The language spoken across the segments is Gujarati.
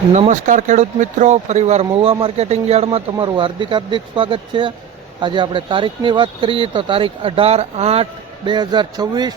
નમસ્કાર ખેડૂત મિત્રો, ફરીવાર મહુવા માર્કેટિંગ યાર્ડમાં તમારું હાર્દિક સ્વાગત છે। આજે આપણે તારીખની વાત કરીએ તો તારીખ 18/8/2026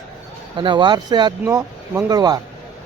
અને વાર છે આજનો મંગળવાર।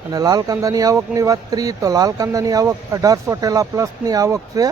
અને લાલ કાંદાની આવકની વાત કરીએ તો લાલ કાંદાની આવક 1800 ઠેલા પ્લસની આવક છે।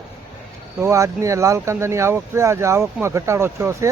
તો આજની લાલ કાંદાની આવક છે, આજે આવકમાં ઘટાડો થયો છે।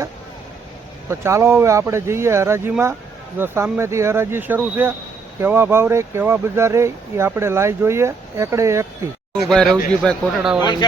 તો ચાલો હવે આપણે જઈએ હરાજીમાં। જો સામેથી હરાજી શરૂ છે, કેવા ભાવ રે કેવા બજાર રે એ આપણે લાઈ જોઈએ એકડે એકથી। ભાઈ રવજીભાઈ કોટડાવાળી,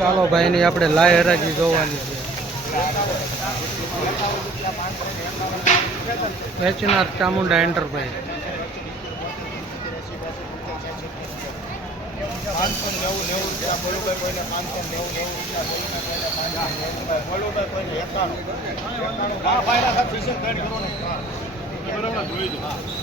ચાલો ભાઈ ની આપણે લાઈ હરાજી જોવાની છે। વેચનાર ચામુંડા એન્ટરપ્રાઇઝ।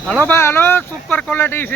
હલો ભાઈ, હલો, સુપર ક્વોલિટી છે।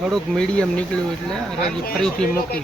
થોડુંક મીડિયમ નીકળ્યું એટલે હરાજી ફરીથી મૂકી।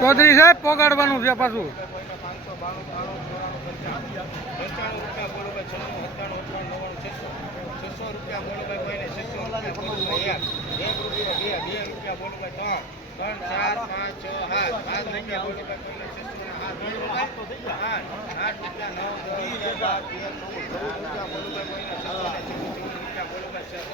ચૌધરી સાહેબ પોગાડવાનું છે પાછું।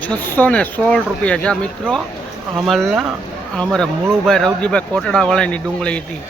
₹616 જ્યાં મિત્રો અમારા મુળુભાઈ રવજીભાઈ કોટડાવાળાની ડુંગળી હતી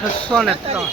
603।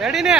રેડી ને?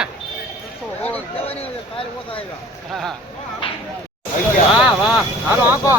વાહ વાહ, હાલો આંકો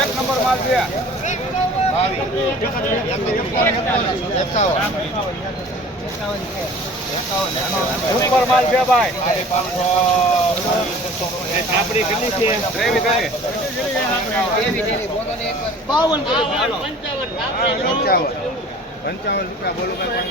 એક નંબર માલ છે। સુપર માલ છે ભાઈ। આપણી કેટલી છે? 55 રૂપિયા બોલો ભાઈ, 655।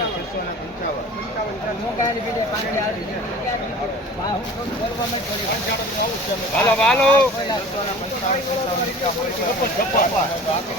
હાલો હાલો,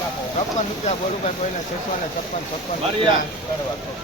56 રૂપિયા બોલું ભાઈ, કોઈને 656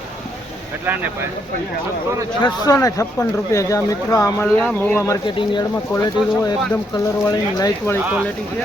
₹656 જ્યાં મિત્રો અમારા મહુવા માર્કેટિંગ યાર્ડમાં ક્વોલિટી જો એકદમ કલર વાળી લાઇટ વાળી ક્વોલિટી છે।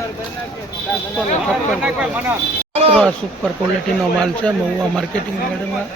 656 સુપર ક્વોલિટીનો માલ છે મહુવા માર્કેટિંગ યાર્ડમાં।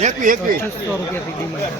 600 રૂપિયાથી ડિમાન્ડ।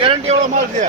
ગેરંટી વાળો માલ છે।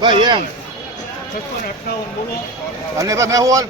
ભાઈ એમ 658 બોલો। અને ભાઈ મેહુલ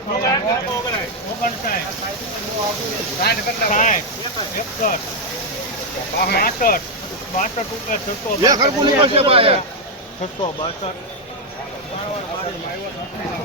662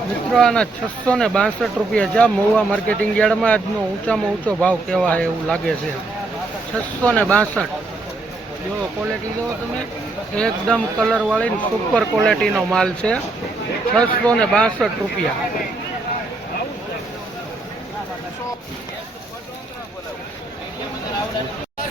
મિત્રો આના 662 રૂપિયા જ્યાં મહુવા માર્કેટિંગ યાર્ડમાં આજનો ઊંચામાં ઊંચો ભાવ કહેવાય એવું લાગે છે। 662 જો ક્વોલિટી જો તમે એકદમ કલર વાળી સુપર ક્વોલિટીનો માલ છે। 662 રૂપિયા।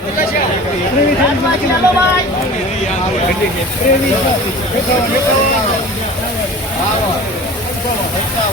₹55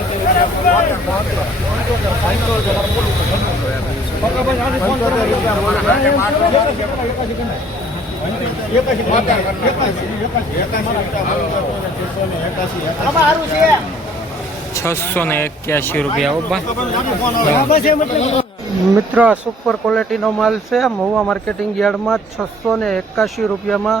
મિત્ર સુપર ક્વોલિટીનો માલ છે મહુવા માર્કેટિંગ યાર્ડમાં 681 રૂપિયામાં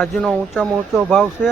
આજનો ઊંચામાં ઊંચો ભાવ છે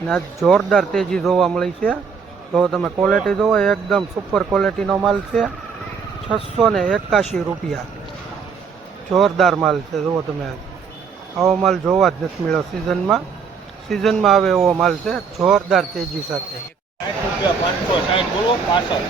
અને આજ જોરદાર તેજી જોવા મળી છે. તો તમે ક્વોલિટી જોવો એકદમ સુપર ક્વોલિટીનો માલ છે. 681 રૂપિયા જોરદાર માલ છે. જુઓ તમે આવો માલ જોવા જ નથી મળ્યો સિઝનમાં આવે એવો માલ છે જોરદાર તેજી સાથે. 560 બોલો 65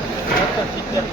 70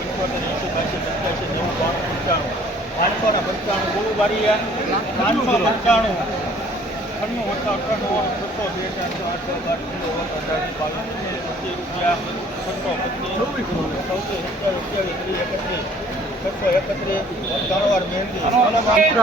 595 બોલો બારી 595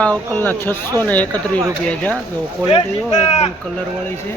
અવકલના 631 રૂપિયા છે. જો ક્વોલિટી એકદમ કલર વાળી છે.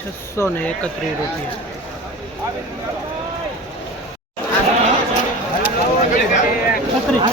631 રૂપિયા.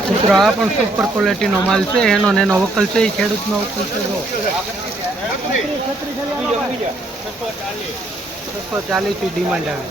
મિત્રો આ પણ સુપર ક્વોલિટીનો માલ છે. એનો ને એનો વકલ છે એ ખેડૂતનો વકલ છે. જો 640 થી ડિમાન્ડ આવે.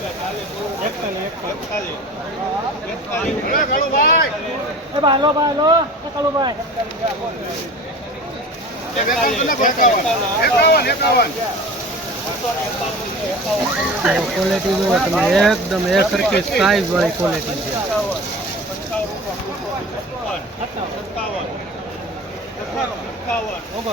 ક્વોલિટી જુઓ તમે એકદમ એક સરખી સાઈઝ વાળી ક્વોલિટી છે.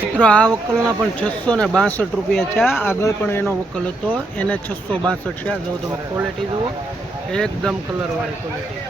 મિત્રો આ વકલના પણ 662 રૂપિયા છે. આગળ પણ એનો વકલ હતો એને 662 છે. જો તમે ક્વોલિટી જુઓ એકદમ કલર વાળી ક્વોલિટી.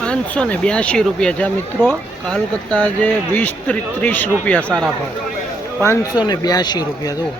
₹582 રૂપિયા છે મિત્રો. કાલ કરતા જે 20-30 રૂપિયા સારા ભાવ. 582 રૂપિયા. જુઓ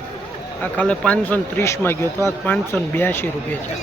આ કાલે 530 ગયો તો આ 582 રૂપિયા છે.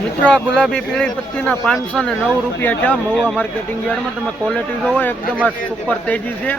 મિત્રો ગુલાબી પીળી પત્તીના 509 રૂપિયા છે મહુવા માર્કેટિંગ યાર્ડમાં. તમે ક્વોલિટી જોવો એકદમ આ સુપર તેજી છે.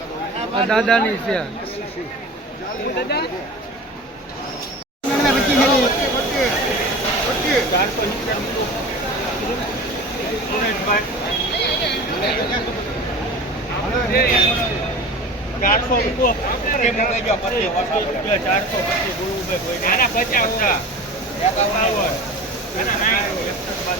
આ દાદાની છે.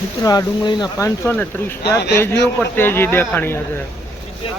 મિત્રો આ ડુંગળીના 530 ત્યાં તેજી ઉપર તેજી દેખાણી હશે.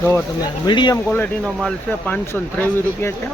જો તમે મીડિયમ ક્વોલિટીનો માલ છે, 523 રૂપિયા છે.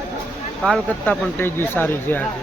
કાલ કરતાં પણ તેજી સારી છે આજે.